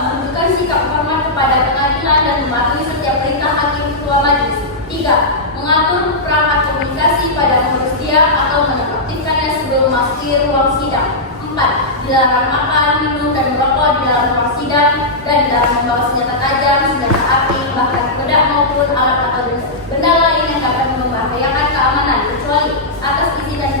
menunjukkan sikap hormat kepada pengadilan dan mematuhi setiap perintah hakim ketua majelis. 3. Mengatur perangkat komunikasi pada pengurus diam atau menonaktifkannya sebelum memasuki ruang sidang. 4. Dilarang makan, minum, dan merokok di dalam ruang sidang dan dilarang membawa senjata tajam, senjata api, bahkan pedang maupun alat atau benda lain yang dapat membahayakan keamanan kecuali atas izin dan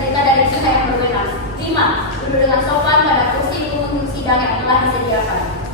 perintah dari pihak yang berwenang. 5. Duduk dengan sopan pada kursi pengunjung sidang yang telah disediakan.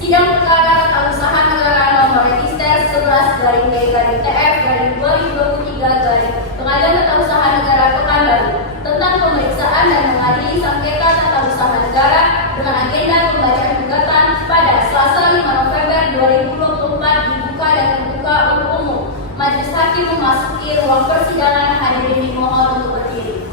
Sidang perkara tata usaha negara nomor register 11/TF/2023 Pengadilan Tata Usaha Negara Pekanbaru tentang pemeriksaan dan mengadili sengketa tata usaha negara dengan agenda pembacaan gugatan pada Selasa 5 November 2024 dibuka dan terbuka untuk umum. Majelis hakim memasuki ruang persidangan. Hadirin dimohon untuk berdiri.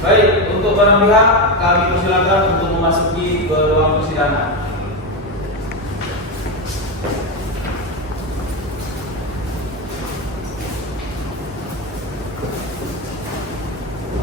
Baik, untuk barang pihak kami persilakan untuk memasuki ke ruang persidangan.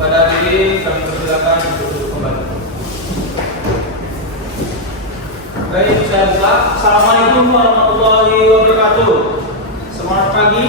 Pada diri kami persilakan untuk duduk kembali. Baik, saya buka. Assalamualaikum warahmatullahi wabarakatuh. Semangat pagi,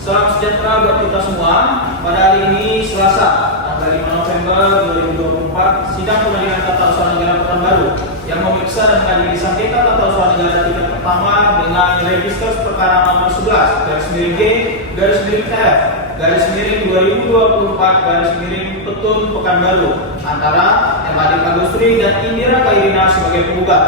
salam sejahtera buat kita semua. Pada hari ini Selasa 5 November 2024, sidang pengadilan tata usaha negara Pekanbaru yang memeriksa dan mengadili sengketa tata usaha negara tingkat pertama dengan register perkara nomor 11/G/TF/2024/Petun Pekanbaru antara M.Adi Agustri dan Indira Kairina sebagai penggugat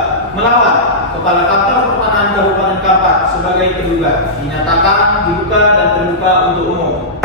melawan Kepala Kantor Pertanahan Kabupaten Kampar sebagai tergugat. Dinyatakan dibuka dan terbuka untuk umum.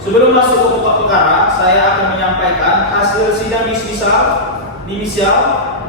Sebelum masuk ke pokok perkara, saya akan menyampaikan hasil sidang inisial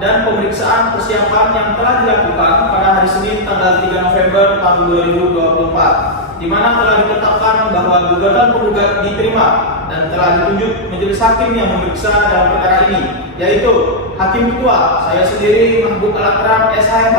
dan pemeriksaan persiapan yang telah dilakukan pada hari Senin tanggal 3 November tahun 2024, di mana telah ditetapkan bahwa gugatan penggugat diterima dan telah ditunjuk majelis hakim yang memeriksa dalam perkara ini, yaitu Hakim Ketua, saya sendiri Mahbub Al-Akram SHMH,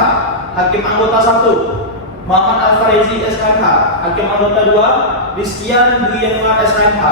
Hakim Anggota 1 Muhammad Al-Farizi SHMH, Hakim Anggota 2 Rizkian Dwi Yanuar SHMH.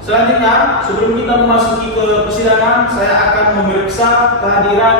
Selanjutnya, sebelum kita memasuki ke persidangan, saya akan memeriksa kehadiran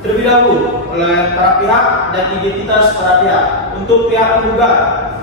terlebih dahulu oleh para pihak dan identitas para pihak. Untuk pihak penggugat,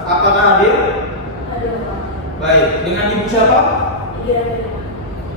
apakah hadir? Hadir. Baik, dengan ibu siapa?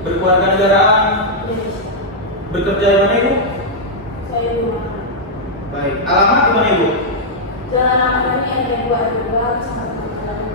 Berkeluarga negaraan? Bekerja di mana ibu? Saya ibu. Baik, alamat di mana ibu? Jalan Ahmad Yani RT 2 Kecamatan Pekanbaru.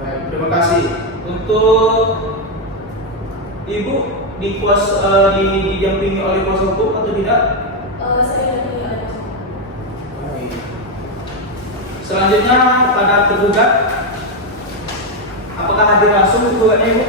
Baik, terima kasih. Untuk ibu didampingi oleh kuasa hukum atau tidak? Saya didampingi oleh kuasa hukum. Baik. Selanjutnya pada tergugat, apakah hadir langsung tergugatnya ibu?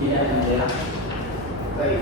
Tidak, tidak. Baik.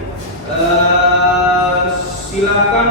Silakan.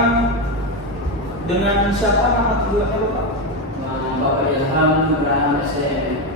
Dengan siapa nama tergugatnya Bapak? Bapak Ilham Ibrahim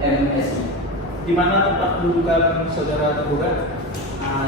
MSI. Di mana tempat kedudukan saudara tergugat?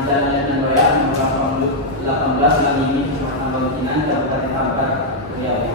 Jalan Lieutenant Royal nomor 18 Langini, Kecamatan Bangkinan, Kabupaten Kampar, Riau.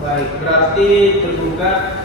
Baik, berarti tergugat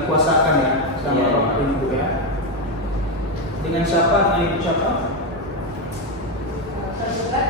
dikuasakan ya sama Iya. Bapak dan Ibu ya. Dengan siapa? Dengan ibu siapa? Tergugat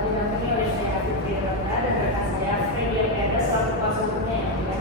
didampingi oleh saya Fitri Roda dan rekan saya Freddy Eka selaku kuasa hukumnya yang mulia.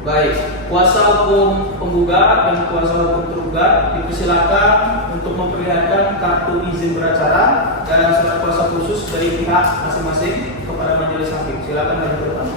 Baik, kuasa hukum penggugat dan kuasa hukum tergugat dipersilakan untuk memperlihatkan kartu izin beracara dan surat kuasa khusus dari pihak masing-masing kepada majelis hakim. Silakan maju ke depan.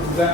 Penggugat.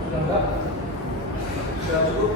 Sudah enggak? Sudah cukup?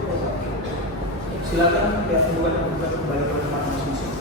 Silakan pihak penggugat kembali ke tempat masing-masing.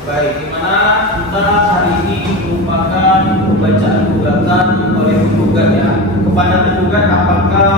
Baik, di mana kita hari ini merupakan pembacaan gugatan oleh penggugat ya. Kepada penggugat, apakah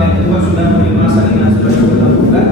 yang kedua sudah menerima salinan surat penggugat?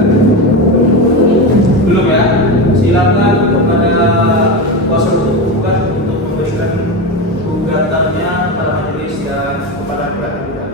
Belum ya. Silakan kepada kuasa hukum penggugat untuk memberikan gugatannya kepada majelis dan kepada pihak tergugat.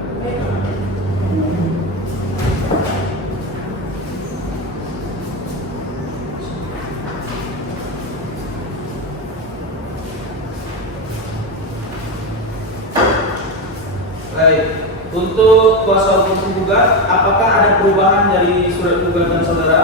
Baik, untuk kuasa hukum penggugat, apakah ada perubahan dari surat gugatan saudara?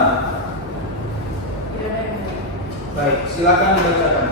Baik, silakan dibacakan.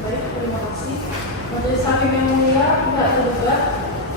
Baik, terima kasih. Majelis Hakim yang mulia, pihak tergugat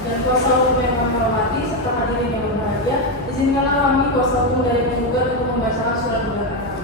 dan kuasa hukum yang kami hormati serta hadirin yang berbahagia, izinkanlah kami kuasa hukum dari penggugat untuk membacakan surat gugatan kami.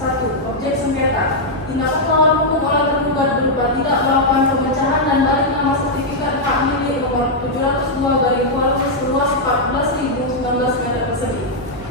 1. Objek sengketa. Tindakan melawan hukum oleh tergugat berupa tidak melakukan pemecahan dan balik nama sertifikat hak milik nomor 702/2 seluas 14.019 meter persegi,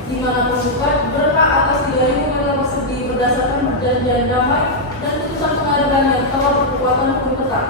di mana tergugat berhak atas 3.000 meter persegi berdasarkan perjanjian damai dan putusan pengadilan yang telah berkekuatan hukum tetap.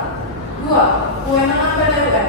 2. Kewenangan PT UN.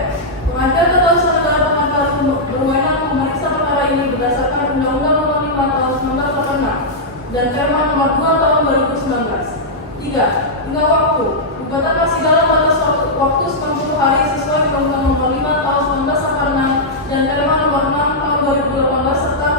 Pengadilan Tata Usaha Negara Pengadilan berwenang memeriksa perkara ini berdasarkan Undang-Undang Nomor 5 Tahun 1986 dan Perma Nomor 2 Tahun 2019. 3. Hingga waktu. Gugatan masih dalam batas waktu 90 hari sesuai dengan Undang-Undang Nomor 5 Tahun 1986 dan Perma Nomor 6 Tahun 2018 serta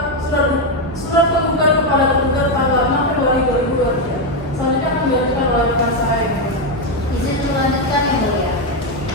surat penggugat kepada tergugat tanggal 6 Februari 2023. Selanjutnya akan dilanjutkan oleh rekan saya. Izin melanjutkan yang mulia.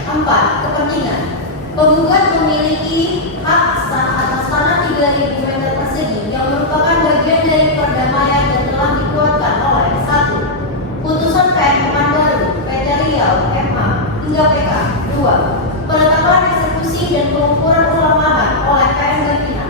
4. Kepentingan. Penggugat memiliki hak sah atas tanah 3.000 meter persegi yang merupakan bagian dari perdamaian dan telah dikuatkan oleh 1. Putusan PN Pekanbaru, PT Riau, MA, hingga PK. 2. Penetapan eksekusi dan pengukuran ulang lahan oleh PN Gapina.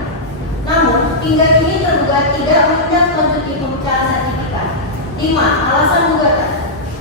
Namun, hingga kini tergugat tidak menindaklanjuti pemecahan sertifikat. 5. Alasan gugatan.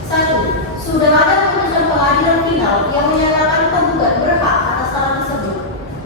1. Sudah ada putusan pengadilan final yang menyatakan penggugat berhak atas tanah tersebut.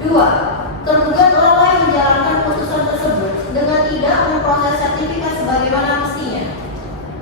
2. Tergugat lalai menjalankan putusan tersebut dengan tidak memproses sertifikat sebagaimana mestinya.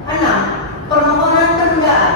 6. Permohonan penundaan.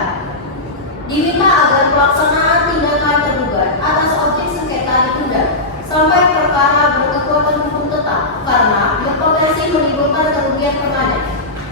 Diminta agar pelaksanaan tindakan tergugat atas objek sengketa ditunda sampai perkara berkekuatan hukum tetap karena berpotensi menimbulkan kerugian permanen.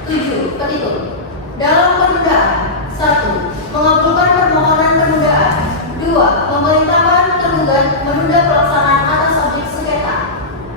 7. Petitum. Dalam penundaan. 1. Mengabulkan permohonan penundaan. 2. Memerintahkan tergugat menunda pelaksanaan atas objek sengketa.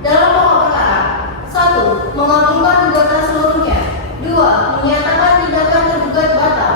Dalam pokok perkara. 1. Mengabulkan gugatan seluruhnya. 2. Menyatakan tindakan tergugat batal.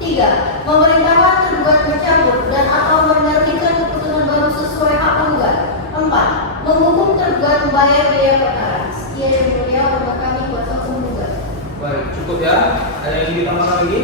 3. Memerintahkan tergugat mencabut dan atau menerbitkan keputusan baru sesuai hak penggugat. 4. Menghukum tergugat membayar biaya perkara. Sekian yang mulia untuk kami kuasa hukum penggugat. Baik, cukup ya. Ada yang ingin ditambahkan lagi?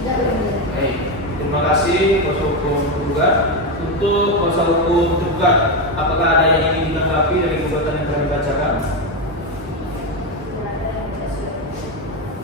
Tidak berbeda. Baik, terima kasih kuasa hukum penggugat. Untuk kuasa hukum tergugat, apakah ada yang ingin ditanggapi dari gugatan yang telah dibacakan?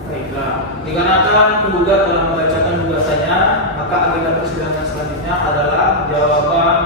Baiklah, dikarenakan penggugat telah membacakan gugatannya, maka agenda persidangan selanjutnya adalah jawaban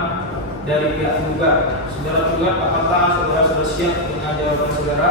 dari pihak penggugat. Saudara penggugat, apakah saudara sudah siap dengan jawaban saudara?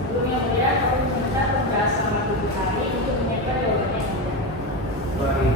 Sebelumnya mulia, kami meminta pembahasan selama 7 hari untuk menyiapkan jawabannya. Baik.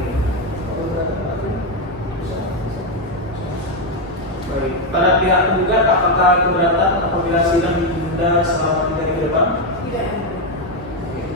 Baik. Pada pihak penggugat, apakah keberatan apabila sidang ditunda selama 3 hari ke depan? Tidak.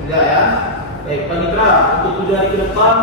Tidak ya. Baik, Panitra, untuk 7 hari ke depan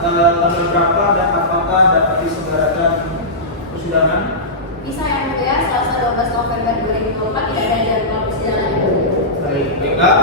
tanggal berapa dan apakah dapat diselenggarakan persidangan? Bisa yang mulia, Selasa 12 November 2024 tidak ada jadwal persidangan. Baik, baiklah.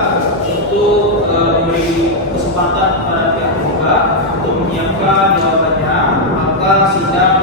Untuk memberi kesempatan kepada pihak penggugat untuk menyiapkan jawabannya, maka sidang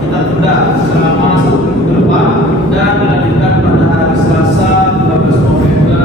kita tunda selama 1 minggu ke depan dan dilanjutkan pada hari Selasa 12 November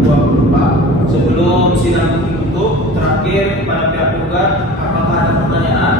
2024. Sebelum sidang ditutup, terakhir kepada pihak penggugat, apakah ada pertanyaan?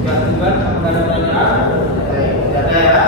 Pihak penggugat, apakah ada pertanyaan? Tidak ada ya.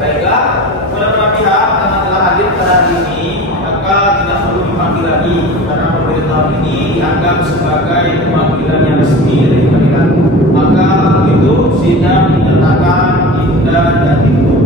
Baiklah, beberapa pihak karena telah hadir pada hari ini, maka tidak perlu dipanggil lagi karena pemberitahuan ini dianggap sebagai pemanggilan yang resmi dari pengadilan. Maka itu sidang dinyatakan ditunda dan ditutup.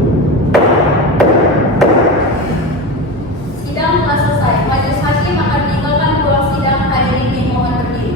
Sidang telah selesai. Majelis hakim akan meninggalkan ruang sidang. Hadirin dimohon berdiri.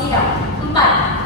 sidang. 4.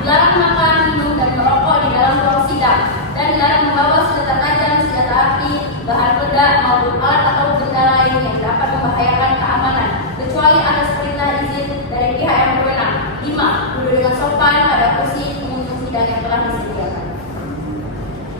Dilarang makan, minum, dan merokok di dalam ruang sidang, dan dilarang membawa senjata tajam, senjata api, bahan peledak, maupun alat atau benda lain yang dapat membahayakan keamanan, kecuali atas perintah izin dari pihak yang berwenang. 5. Duduk dengan sopan pada kursi pengunjung sidang yang telah disediakan.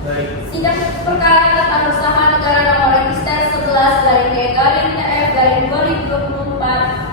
Baik. Sidang perkara tata usaha negara nomor register 11/TF/2024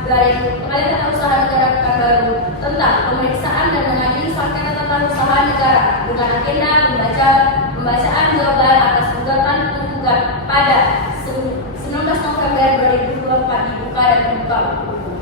Pengadilan Tata Usaha Negara Pekanbaru tentang pemeriksaan dan mengadili sengketa tata usaha negara dengan agenda pembacaan jawaban atas gugatan penggugat pada 19 November 2024 dibuka dan terbuka untuk umum.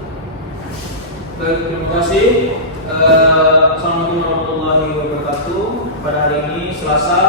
Baik, terima kasih. Assalamualaikum warahmatullahi wabarakatuh. Pada hari ini Selasa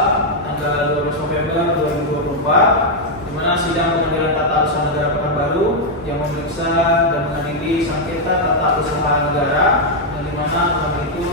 tanggal 12 November 2024, di mana sidang Pengadilan Tata Usaha Negara Pekanbaru yang memeriksa dan mengadili sengketa tata usaha negara, yang dimana kemarin itu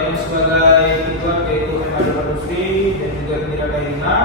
yang sebagai tergugat yaitu Emma Badusri dan juga Indira Kairina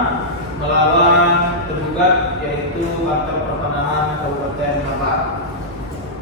melawan tergugat yaitu Kantor Pertanahan Kabupaten Malang.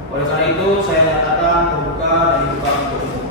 Oleh karena itu saya nyatakan terbuka dan dibuka untuk umum.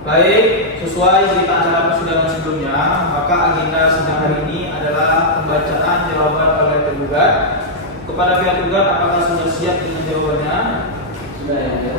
Baik, sesuai berita acara persidangan sebelumnya, maka agenda sidang hari ini adalah pembacaan jawaban oleh tergugat. Kepada pihak tergugat, apakah sudah siap dengan jawabannya? Sudah ya.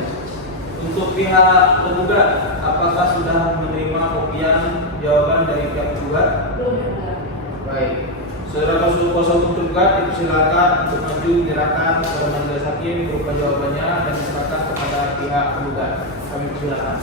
Untuk pihak tergugat, apakah sudah menerima kopian jawaban dari pihak tergugat? Belum ya. Baik. Saudara kuasa hukum tergugat dipersilakan untuk maju menyerahkan kepada majelis hakim berupa jawabannya dan diserahkan kepada pihak tergugat. Kami persilakan.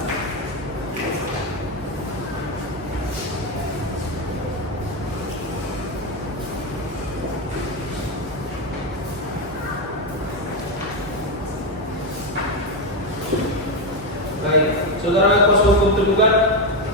Baik, saudara kuasa hukum tergugat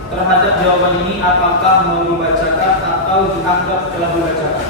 terhadap jawaban ini apakah mau dibacakan atau dianggap telah dibacakan?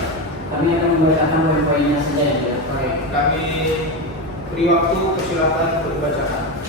Kami akan membacakan poin-poinnya saja ya. Baik, kami beri waktu, persilakan untuk dibacakan.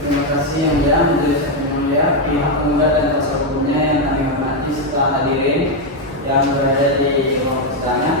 Terima kasih yang mulia, majelis hakim yang mulia, pihak penggugat dan kuasa hukumnya yang kami hormati setelah hadirin yang berada di ruang persidangan.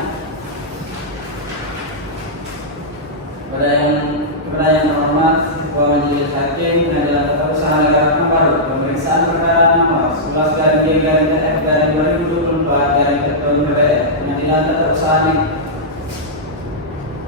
Kepada yang terhormat Ketua Majelis Hakim Pengadilan Tata Usaha Negara Pekanbaru, pemeriksaan perkara nomor 11/2024/2024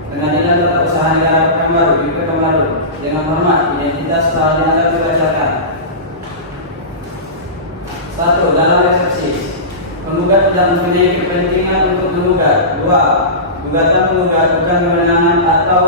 Pengadilan Tata Usaha Negara Pekanbaru di Pekanbaru. Dengan hormat, identitas telah dianggap dibacakan. 1. Dalam eksepsi, penggugat tidak mempunyai kepentingan untuk menggugat. 2. Gugatan penggugat bukan kewenangan atau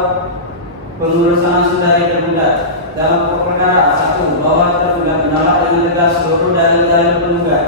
pengurusan langsung dari tergugat. Dalam pokok perkara 1. Bahwa tergugat menolak dengan tegas seluruh dalil-dalil penggugat.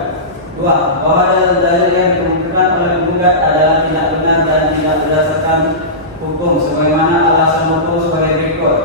2. Bahwa dalil-dalil yang dikemukakan oleh penggugat adalah tidak benar dan tidak berdasarkan hukum sebagaimana alasan hukum sebagai berikut.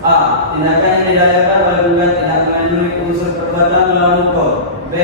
A. Tindakan yang didalilkan oleh penggugat tidak mengandung unsur perbuatan melawan hukum. B.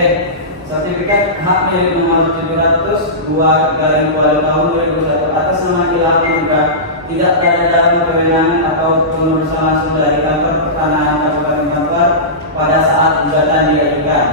Sertifikat hak milik nomor 702/2021 atas nama Ilham penggugat tidak berada dalam kewenangan atau pengurusan langsung dari Kantor Pertanahan Kabupaten Kampar pada saat gugatan diajukan.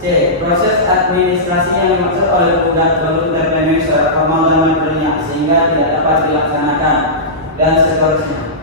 C. Proses administrasi yang dimaksud oleh penggugat belum terpenuhi secara formal dan materialnya sehingga tidak dapat dilaksanakan, dan seterusnya.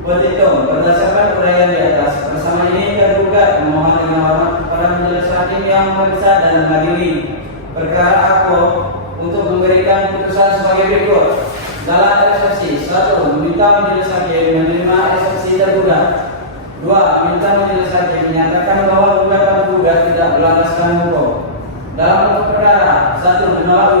Petitum, berdasarkan uraian di atas, bersama ini tergugat memohon dengan hormat kepada majelis hakim yang memeriksa dan mengadili perkara aku untuk memberikan putusan sebagai berikut. Dalam eksepsi 1. Meminta majelis hakim menerima eksepsi tergugat. 2. Meminta majelis hakim menyatakan bahwa gugatan penggugat tidak berlandaskan hukum. Dalam pokok perkara 1. Menolak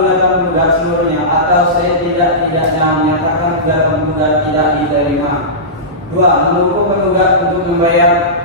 gugatan penggugat seluruhnya atau setidak-tidaknya menyatakan gugatan penggugat tidak diterima. 2. Mendukung penggugat untuk membayar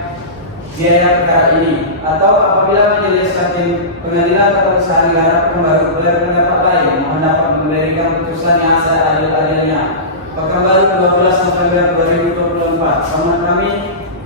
biaya perkara ini, atau apabila majelis hakim Pengadilan Tata Usaha Negara Pekanbaru berpendapat lain, mohon dapat memberikan putusan yang seadil-adilnya. Pekanbaru 12 November 2024. Selamat kami,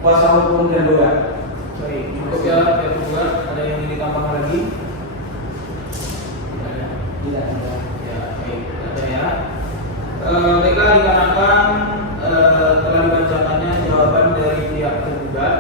kuasa hukum tergugat. Baik, cukup ya pihak tergugat. Ada yang ingin ditambahkan lagi? Tidak ada. Ya, baik, ada ya. Baiklah, dikarenakan telah dibacakannya jawaban dari pihak tergugat,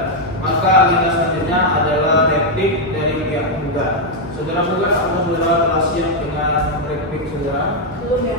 maka agenda selanjutnya adalah replik dari pihak penggugat. Saudara penggugat, apakah saudara telah siap dengan replik saudara? Belum ya.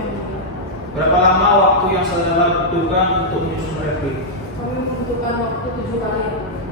Berapa lama waktu yang saudara butuhkan untuk menyusun replik? Kami membutuhkan waktu 7 hari. Yang mulia.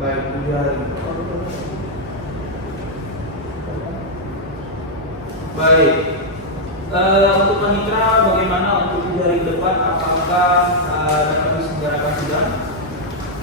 Baik, 7 hari. Baik. Untuk panitra bagaimana untuk 7 hari ke depan? Apakah dapat diselenggarakan sidang?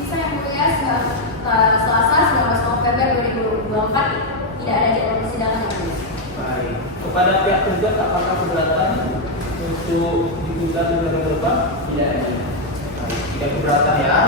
Bisa yang mulia Selasa 19 November 2024 tidak ada jadwal persidangan yang mulia. Baik. Kepada pihak tergugat apakah keberatan untuk ditunda 7 hari ke depan? Tidak ada. Tidak keberatan ya.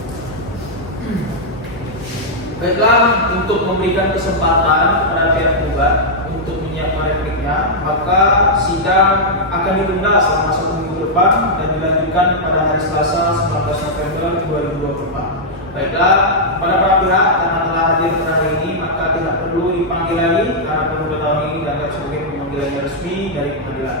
Baiklah, untuk memberikan kesempatan kepada pihak tergugat untuk menyiapkan repliknya, maka sidang akan ditunda selama 1 minggu ke depan dan dilanjutkan pada hari Selasa 19 November 2024. Baiklah, pada para pihak karena telah hadir pada hari ini, maka tidak perlu dipanggil lagi karena pengunduran tahun ini dianggap sebagai pemanggilan yang resmi dari pengadilan.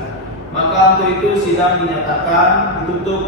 Maka untuk itu sidang dinyatakan ditutup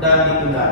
dan ditunda.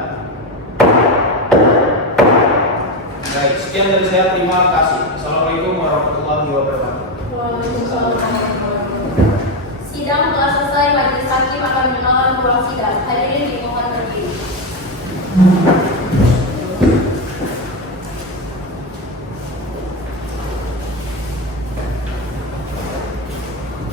Baik, sekian dari saya. Terima kasih. Assalamualaikum warahmatullahi wabarakatuh. Waalaikumsalam warahmatullahi wabarakatuh. Sidang telah selesai. Majelis hakim akan mengenalkan ruang sidang. Hadirin dimohon